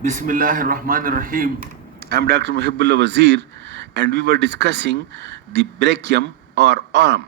Bismillahirrahmanirrahim. I'm Dr. Mohibullah Wazir, and we were discussing the brachium or arm.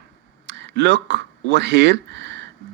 Look over here,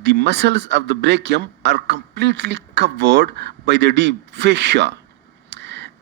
the muscles of the brachium are completely covered by the deep fascia.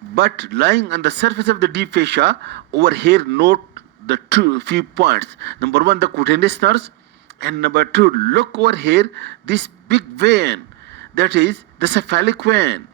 But lying on the surface of the deep fascia, over here, note the few points. Number one, the cutaneous nerves, and number two, look over here, this big vein, that is the cephalic vein,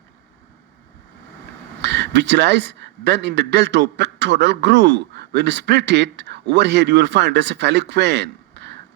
which lies then in the deltopectoral groove. When you split it, over here you will find the cephalic vein.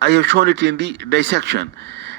I have shown it in the dissection.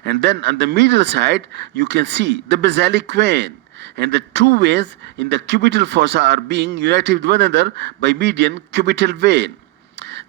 And then on the medial side, you can see the basilic vein. And the two veins in the cubital fossa are being united with one another by median cubital vein.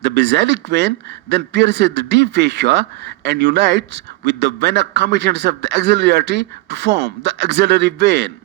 The basilic vein then pierces the deep fascia and unites with the vena commitans of the axillary artery to form the axillary vein.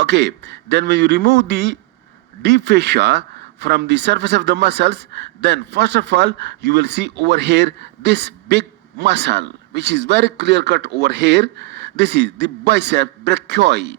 Okay, then when you remove the deep fascia from the surface of the muscles, then first of all you will see over here this big muscle which is very clear cut over here. This is the biceps brachii.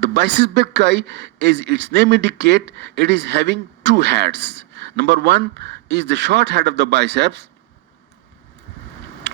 The biceps brachii, as its name indicate, it is having two heads. Number one is the short head of the biceps.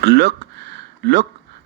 Look,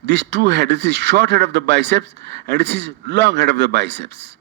these two heads. This is short head of the biceps and this is long head of the biceps.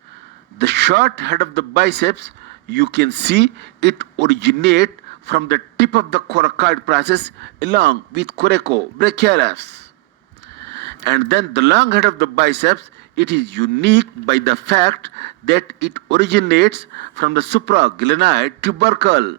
The short head of the biceps, you can see it originate from the tip of the coracoid process along with coracobrachialis. And then the long head of the biceps, it is unique by the fact that it originates from the supraglenoid tubercle.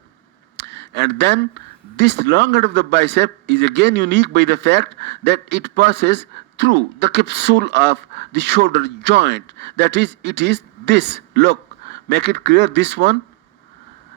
And then this long head of the bicep is again unique by the fact that it passes through the capsule of the shoulder joint. That is, it is this. Look, make it clear, this one.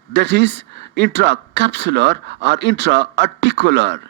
That is intracapsular or intra-articular.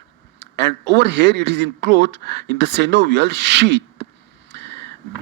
And over here it is enclosed in the synovial sheath.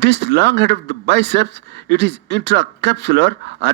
This long head of the biceps, it is intracapsular or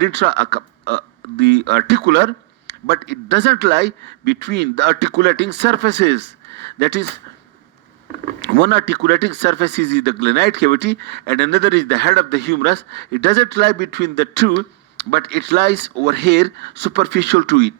the articular, but it doesn't lie between the articulating surfaces. That is, one articulating surface is the glenoid cavity and another is the head of the humerus. It doesn't lie between the two, but it lies over here superficial to it.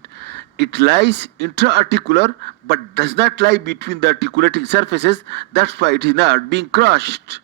It lies intra-articular but does not lie between the articulating surfaces. That's why it is not being crushed.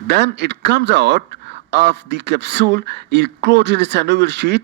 Then it comes out of the capsule enclosed in the synovial sheath,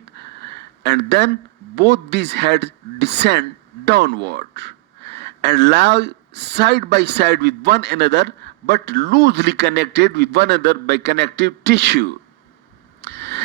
and then both these heads descend downward and lie side by side with one another but loosely connected with one another by connective tissue.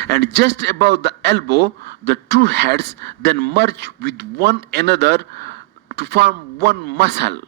And just above the elbow, the two heads then merge with one another to form one muscle.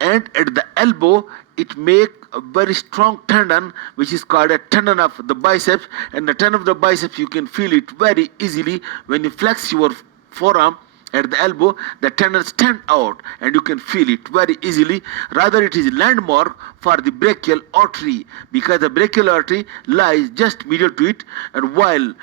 And at the elbow, it makes a very strong tendon which is called a tendon of the biceps. And the tendon of the biceps, you can feel it very easily when you flex your forearm at the elbow. The tendon stand out and you can feel it very easily. Rather, it is landmark for the brachial artery because the brachial artery lies just medial to it. And while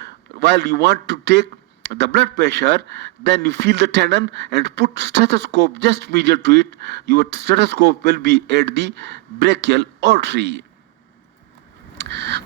you want to take the blood pressure, then you feel the tendon and put stethoscope just medial to it. Your stethoscope will be at the brachial artery.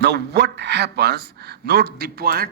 Now what happens? Note the point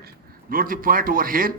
over here.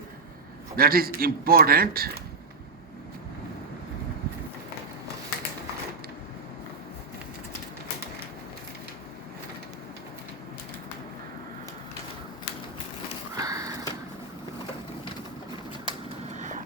That is important.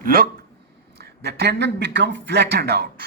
Look, the tendon becomes flattened out.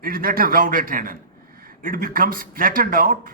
It is not a rounded tendon. It becomes flattened out,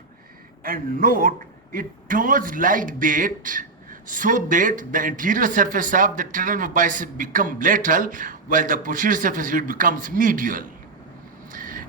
and note it turns like that so that the anterior surface of the tendon of bicep becomes lateral while the posterior surface it becomes medial.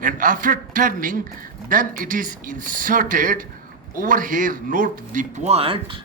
And after turning, then it is inserted over here. Note the point.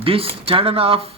This tendon of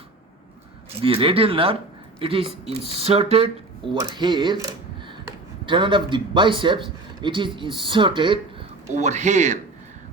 the radial nerve, it is inserted over here. Tendon of the biceps, it is inserted over here.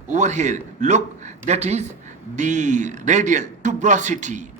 Look, that is the radial tuberosity.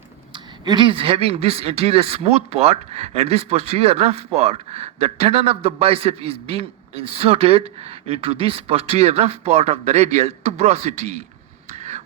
It is having this anterior smooth part and this posterior rough part. The tendon of the bicep is being inserted into this posterior rough part of the radial tuberosity.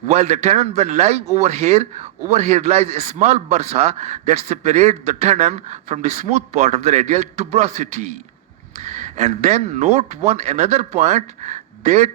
While the tendon, when lying over here lies a small bursa that separates the tendon from the smooth part of the radial tuberosity. And then note one another point, that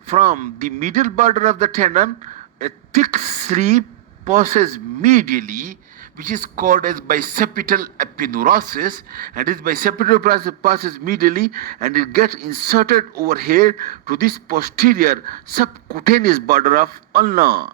from the medial border of the tendon, a thick sleeve passes medially, which is called as bicepital apinerosis, and this bicepital apinerosis passes medially and it gets inserted over here to this posterior subcutaneous border of ulna.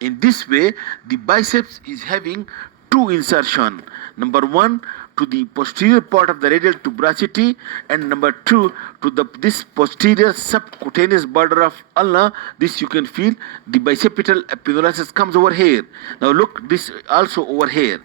In this way, the biceps is having two insertion. Number one, to the posterior part of the radial tuberosity, and number two, to this posterior subcutaneous border of ulna. This you can feel the bicepital apinerosis comes over here. Now look, this also over here.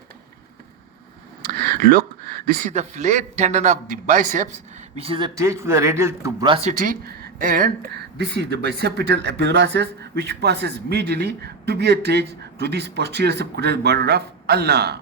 Look, this is the flayed tendon of the biceps, which is attached to the radial tuberosity, and this is the bicepital apinerosis, which passes medially to be attached to this posterior subcutaneous border of ulna.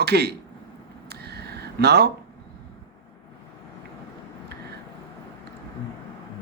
Okay. Now,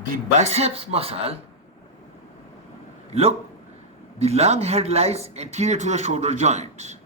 the biceps muscle, look, the long head lies anterior to the shoulder joint.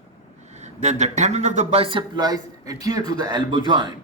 Then the tendon of the bicep lies anterior to the elbow joint.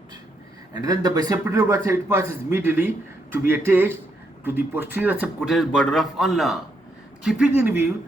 And then the bicepital apinerosis passes medially to be attached to the posterior subcutaneous border of ulna. Keeping in view,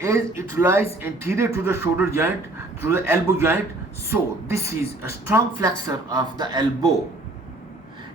as it lies anterior to the shoulder joint, to the elbow joint, so this is a strong flexor of the elbow.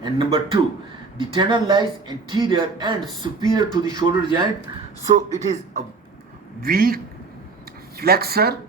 And number two, the tendon lies anterior and superior to the shoulder joint, so it is a weak flexor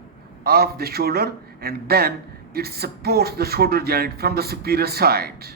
of the shoulder, and then it supports the shoulder joint from the superior side.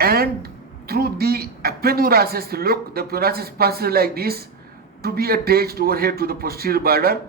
And through the apinerosis, look, the apinerosis passes like this to be attached over here to the posterior border.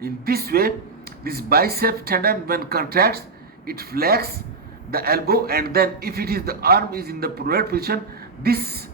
In this way, this biceps tendon, when contracts, it flexes the elbow, and then if it is the arm is in the pronated position, this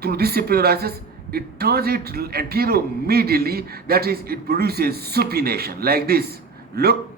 through this apinerosis, it turns it anteromedially, that is, it produces supination like this. Look,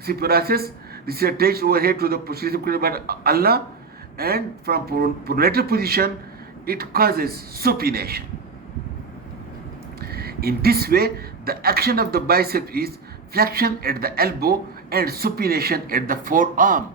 apinerosis, this is attached over here to the posterior subcutaneous border ulna, and from pronated position, it causes supination. In this way, the action of the bicep is flexion at the elbow and supination at the forearm.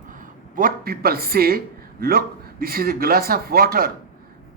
What people say, look, this is a glass of water.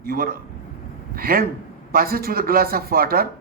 Your hand passes through the glass of water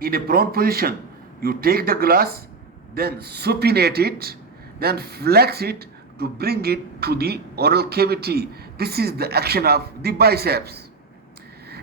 in a prone position. You take the glass, then supinate it, then flex it to bring it to the oral cavity. This is the action of the biceps.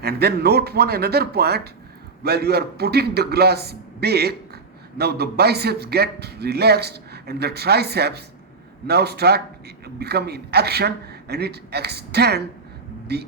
And then note one another point, while you are putting the glass back, now the biceps get relaxed and the triceps now start become in action, and it extend the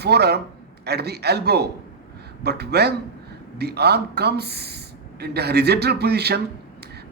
forearm at the elbow. But when the arm comes in the horizontal position,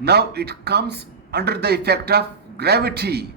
now it comes under the effect of gravity.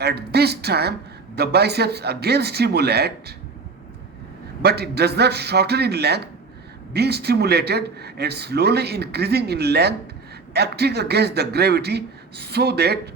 At this time, the biceps again stimulate, but it does not shorten in length, being stimulated and slowly increasing in length, acting against the gravity, so that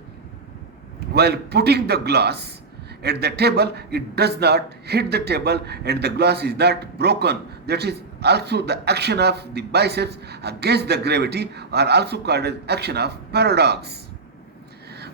while putting the glass at the table, it does not hit the table and the glass is not broken. That is also the action of the biceps against the gravity, or also called as action of paradox.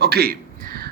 Okay,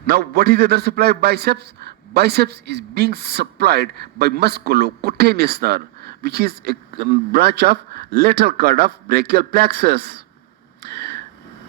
now what is the other supply of biceps? Biceps is being supplied by musculocutaneous nerve, which is a branch of lateral cord of brachial plexus.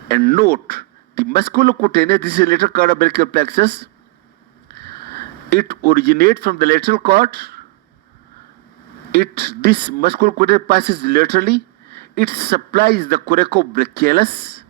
And note, the musculocutaneous, this is lateral cord of brachial plexus. It originates from the lateral cord. This musculocutaneous passes laterally. It supplies the coracobrachialis,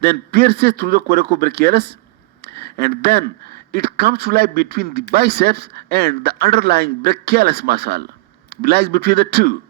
then pierces through the coracobrachialis, and then it comes to lie between the biceps and the underlying brachialis muscle. It lies between the two.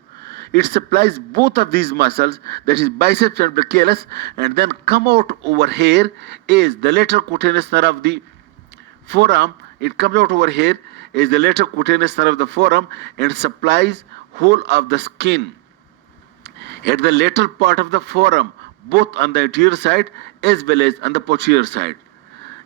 It supplies both of these muscles, that is biceps and brachialis, and then come out over here is the lateral cutaneous nerve of the forearm. It comes out over here is the lateral cutaneous nerve of the forearm and supplies whole of the skin at the lateral part of the forearm, both on the anterior side as well as on the posterior side.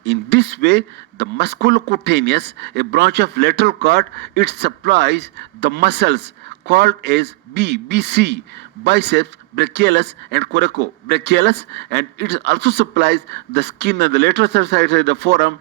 In this way, the musculocutaneous, a branch of lateral cord, it supplies the muscles called as BC, biceps, brachialis and coracobrachialis, and it also supplies the skin on the lateral side of the forearm,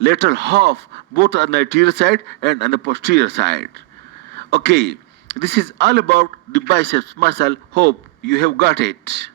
lateral half, both on the anterior side and on the posterior side. Okay, this is all about the biceps muscle. Hope you have got it.